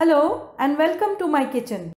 Hello and welcome to my kitchen.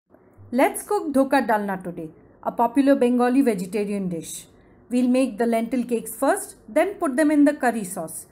Let's cook Dhokar Dalna today, a popular Bengali vegetarian dish. We'll make the lentil cakes first, then put them in the curry sauce.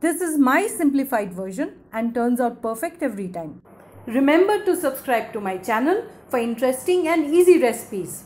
This is my simplified version and turns out perfect every time. Remember to subscribe to my channel for interesting and easy recipes.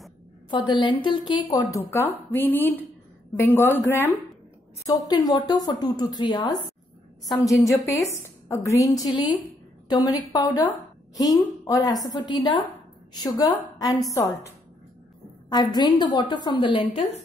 For the lentil cake or dhoka, we need Bengal gram soaked in water for 2 to 3 hours, some ginger paste, a green chili, turmeric powder, hing or asafoetida, sugar and salt. I've drained the water from the lentils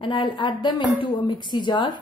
and I'll add them into a mixie jar.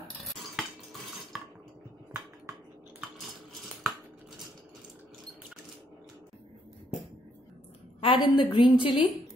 Add in the green chili,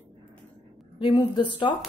remove the stalk,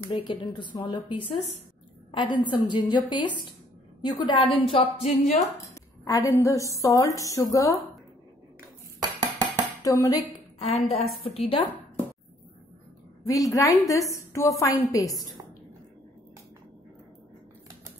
break it into smaller pieces. Add in some ginger paste. You could add in chopped ginger. Add in the salt, sugar, turmeric and asafoetida. We'll grind this to a fine paste.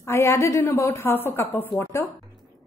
I added in about half a cup of water.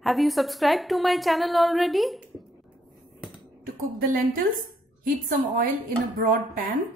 Have you subscribed to my channel already? To cook the lentils, heat some oil in a broad pan.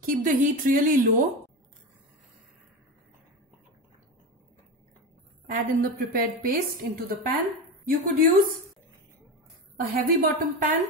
Keep the heat really low. Add in the prepared paste into the pan. You could use a heavy bottom pan.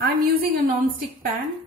I'm using a non-stick pan,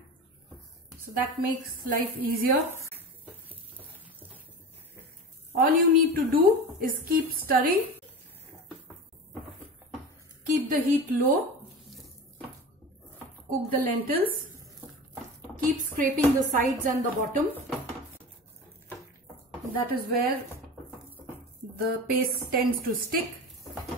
so that makes life easier. All you need to do is keep stirring. Keep the heat low. Cook the lentils. Keep scraping the sides and the bottom. That is where the paste tends to stick.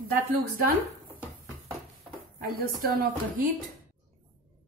That looks done. I'll just turn off the heat.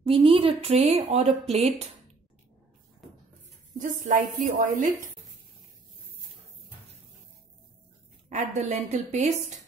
We need a tray or a plate. Just lightly oil it. Add the lentil paste.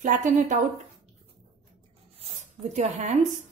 Flatten it out with your hands.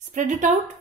Spread it out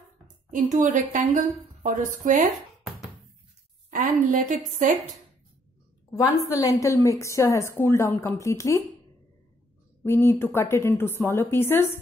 into a rectangle or a square and let it set. Once the lentil mixture has cooled down completely, we need to cut it into smaller pieces.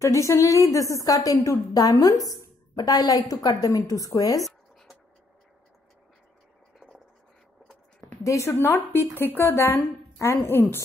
Traditionally, this is cut into diamonds, but I like to cut them into squares. They should not be thicker than an inch.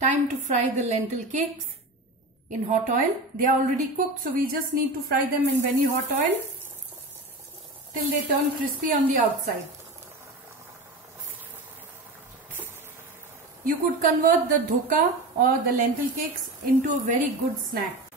Time to fry the lentil cakes in hot oil. They are already cooked, so we just need to fry them in very hot oil till they turn crispy on the outside. You could convert the dhoka or the lentil cakes into a very good snack.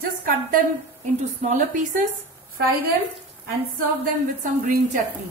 Just cut them into smaller pieces, fry them and serve them with some green chutney.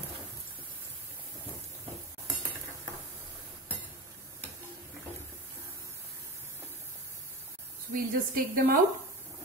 So we'll just take them out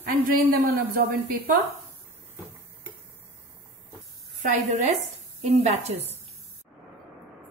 and drain them on absorbent paper. Fry the rest in batches.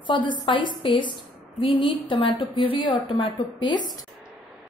For the spice paste, we need tomato puree or tomato paste,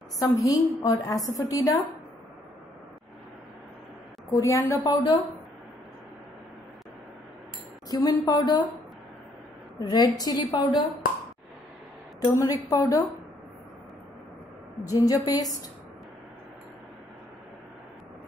some hing or asafoetida, coriander powder, cumin powder, red chili powder, turmeric powder, ginger paste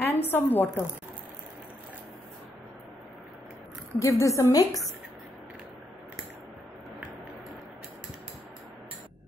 and some water. Give this a mix.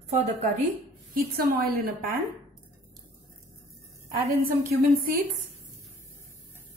For the curry, heat some oil in a pan. Add in some cumin seeds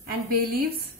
and bay leaves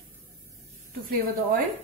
to flavor the oil.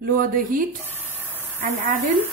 Lower the heat and add in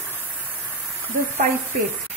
the spice paste.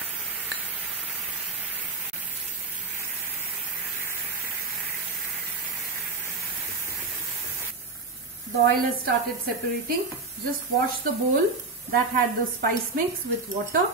The oil has started separating. Just wash the bowl that had the spice mix with water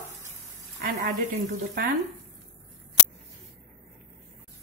and add it into the pan.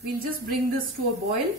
We'll just bring this to a boil.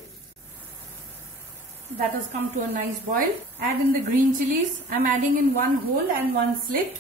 That has come to a nice boil. Add in the green chilies. I'm adding in one whole and one slit.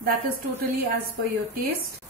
That is totally as per your taste.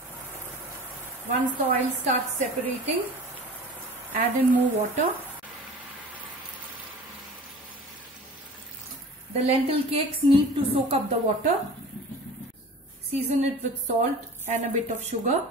Once the oil starts separating, add in more water. The lentil cakes need to soak up the water. Season it with salt and a bit of sugar.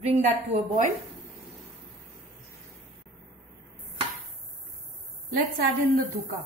Bring that to a boil. Let's add in the dhoka.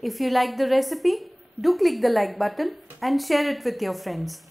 If you like the recipe, do click the like button and share it with your friends.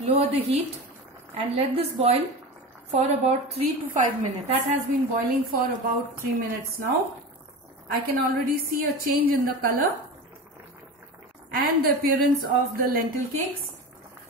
Lower the heat and let this boil for about 3 to 5 minutes. That has been boiling for about 3 minutes now. I can already see a change in the color and the appearance of the lentil cakes.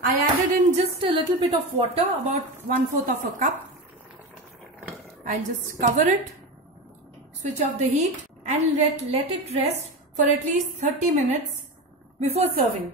I added in just a little bit of water, about 1/4 of a cup. I'll just cover it, switch off the heat and let it rest for at least 30 minutes before serving.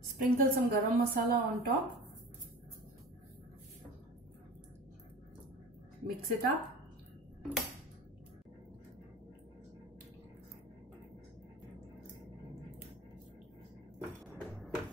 Sprinkle some garam masala on top. Mix it up.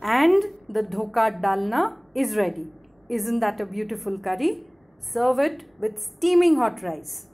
And the Dhokar Dalna is ready. Isn't that a beautiful curry? Serve it with steaming hot rice.